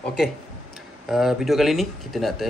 Okey. Video kali ni kita nak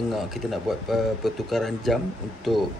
buat pertukaran jam untuk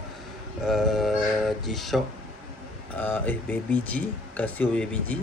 G-Shock Baby G, Casio Baby G.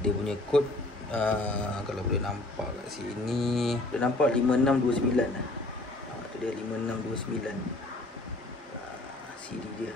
Dia punya kod kalau boleh nampak kat sini, boleh nampak 5629. Tu dia 5629. Siri dia.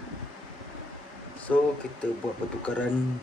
So kita buat pertukaran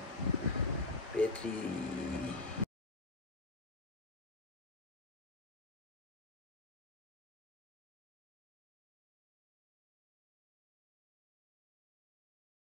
bateri.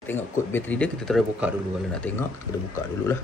Tengok kod bateri dia, kita try buka dulu. Kalau nak tengok, kita kena buka dulu lah.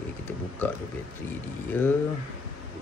Okay, kita buka dulu bateri dia.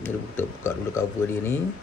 Kita buka dulu cover dia ni.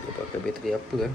Dia pakai bateri apa kan?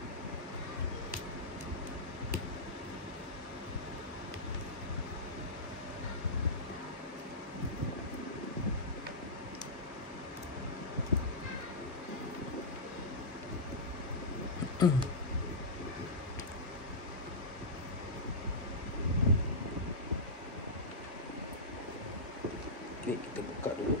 Okay, kita buka dulu.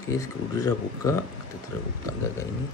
Okay, skru dia dah buka. Kita terus buka gagak ini.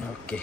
Okay.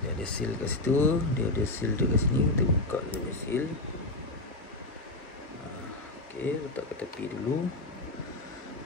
Dia ada seal kat situ. Dia ada seal dia kat sini. Kita buka dia punya seal. Okay, letak ke tepi dulu.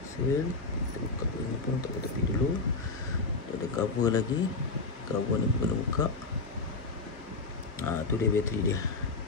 Seal. Kita buka ni pun, letak ke tepi dulu. Dia ada cover lagi. Cover ni pun kena buka. Tu dia bateri dia.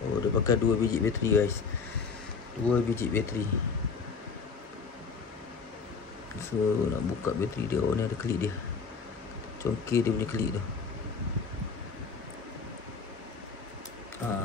Oh, dia pakai 2 biji bateri guys. 2 biji bateri. So nak buka bateri dia. Oh, ni ada klik dia. Congkir dia punya klik tu.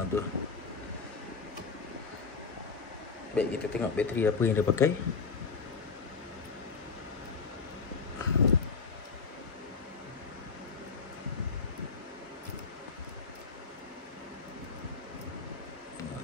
Tu. Baik, kita tengok bateri apa yang dia pakai.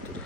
Tu dia.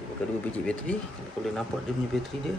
Dia pakai 2 biji bateri. Kita boleh nampak dia punya bateri dia.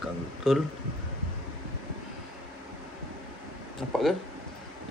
Bukan betul. Nampak ke?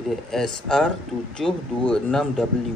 Dia SR726W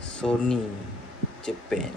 Sony Japan.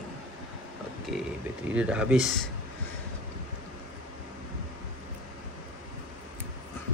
Okey, bateri dia dah habis.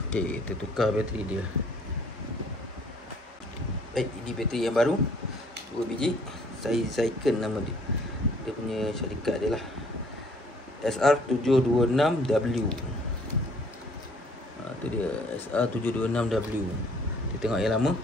Okey, kita tukar bateri dia. Baik, ini bateri yang baru. 2 biji. Zyken nama dia. Dia punya syarikat dia lah. SR726W. Tu dia, SR726W. Kita tengok yang lama.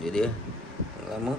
Dia yang lama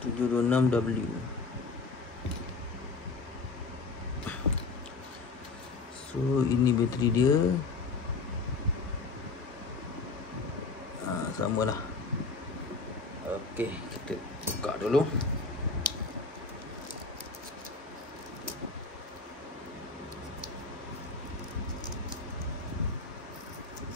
726W. So ini bateri dia. Samalah. Okey, kita buka dulu.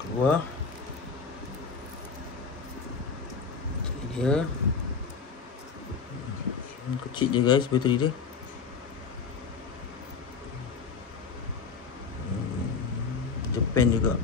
Keluar. Ini dia. Kecil je guys bateri dia. Japan juga.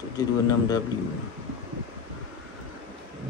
726W.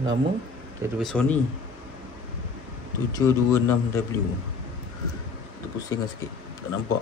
Lama daripada Sony 726W. Kita pusingkan sikit, tak nampak.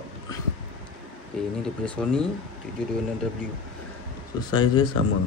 Okay, ini daripada Sony 726W. So size dia sama.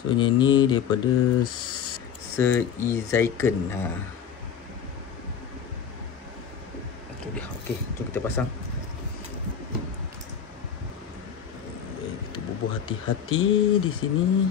So yang ni daripada Zyken. Itu dia. Okey, jom kita pasang. Bubuh hati-hati di sini.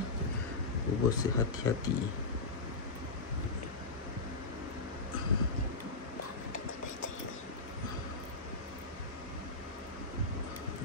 Bubuh sehati-hati.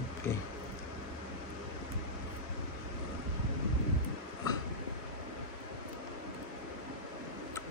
Okey.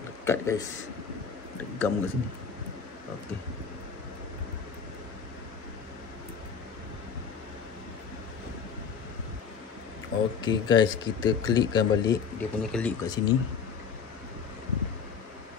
Lekat guys. Ada gam kat sini. Okey. Okey guys, kita klikkan balik dia punya klip kat sini.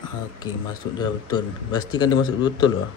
Okey, masuk dia betul. Pastikan dia masuk betul lah.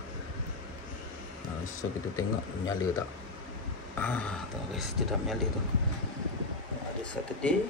So kita tengok menyala tak. Tengok guys, dia dah menyala tu. Ada Saturday.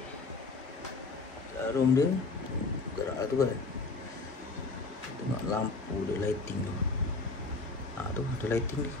Jarum dia gerak tu kan. Tengok lampu dia, lighting tu. Tu ada lighting dia.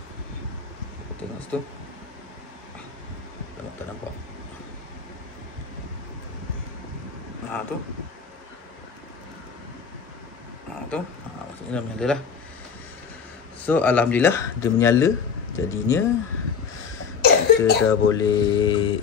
Tengok situ. Nampak tak nampak? Tu. Maksudnya dah menyala lah. So alhamdulillah dia menyala. Jadinya kita dah boleh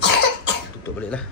tutup balik lah.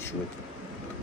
Sure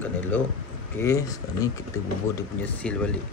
tekan elok. Okey, sekarang ni kita bubuh dia punya seal balik.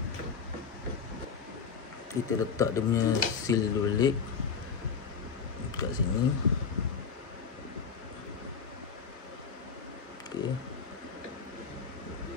Kita letak dia punya seal balik kat sini. Okey.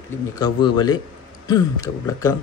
Dia punya cover balik. Cover belakang.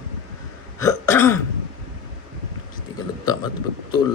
Mesti letak betul-betul.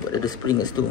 Buat ada spring kat situ.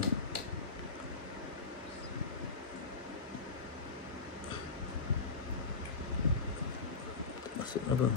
Masuk apa?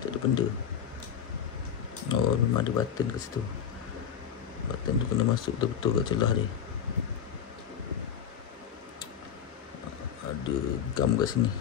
Tak ada benda. Memang ada button kat situ. Button tu kena masuk betul-betul kat celah dia. Ada gam kat sini.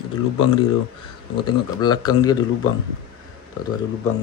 Ada lubang dia tu. Tengok kat belakang dia ada lubang. Tahu tu ada lubang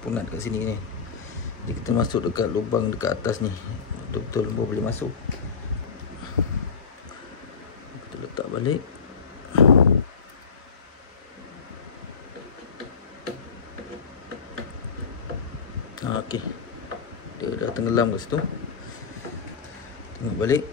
punat kat sini ni. Jadi kita masuk dekat lubang dekat atas ni. Betul-betul lubang boleh masuk. Kita letak balik. Okey. Dia dah tenggelam kat situ. Tengok balik.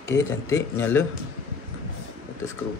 Okey, cantik, nyala. Kita skru.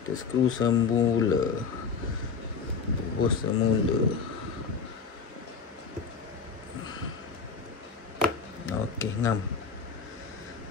Kita skru semula. Bubuh semula. Okey, ngam.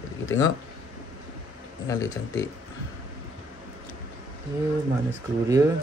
Jadi kita tengok. Nyala cantik. Mana skru dia?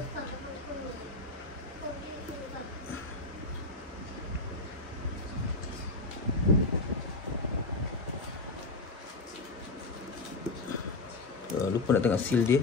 Lupa nak tengok seal dia.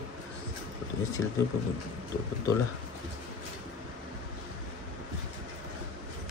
Betulnya seal tu betul-betul lah.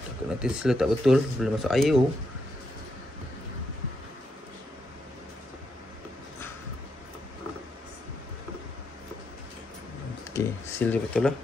Takut nanti seal tak betul, boleh masuk air. Okey, seal dia betul lah.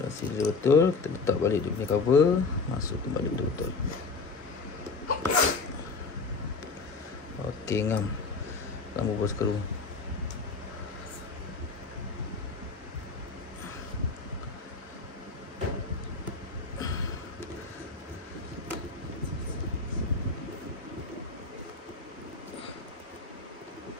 Kalau seal dia betul, kita letak balik dia punya cover. Masuk kembali betul-betul. Okey, ngam. Lampu bos skru.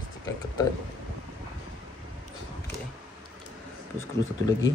Pastikan ketat. Okey. Terus skru satu lagi.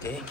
Okey.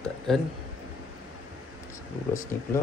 Letakkan sebelah sini pula.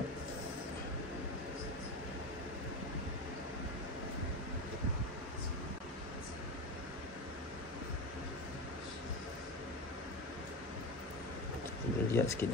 Kita lihat sikit.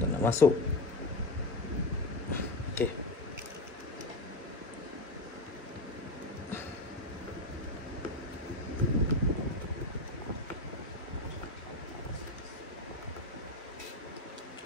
Kita nak masuk. Okey.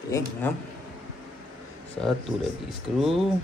Okey, 6. Satu lagi skru.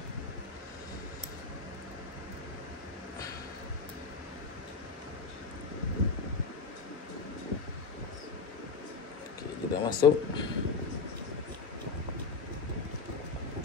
Okey, kita dah masuk.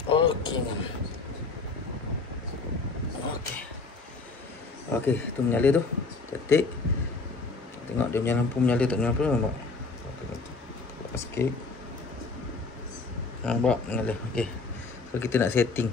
Okey. Okey. Okey, tu menyala tu. Cantik. Tengok dia punya lampu menyala tak menyala nampak. Okey. Sikit. Nampak menyala. Okey. So kita nak setting.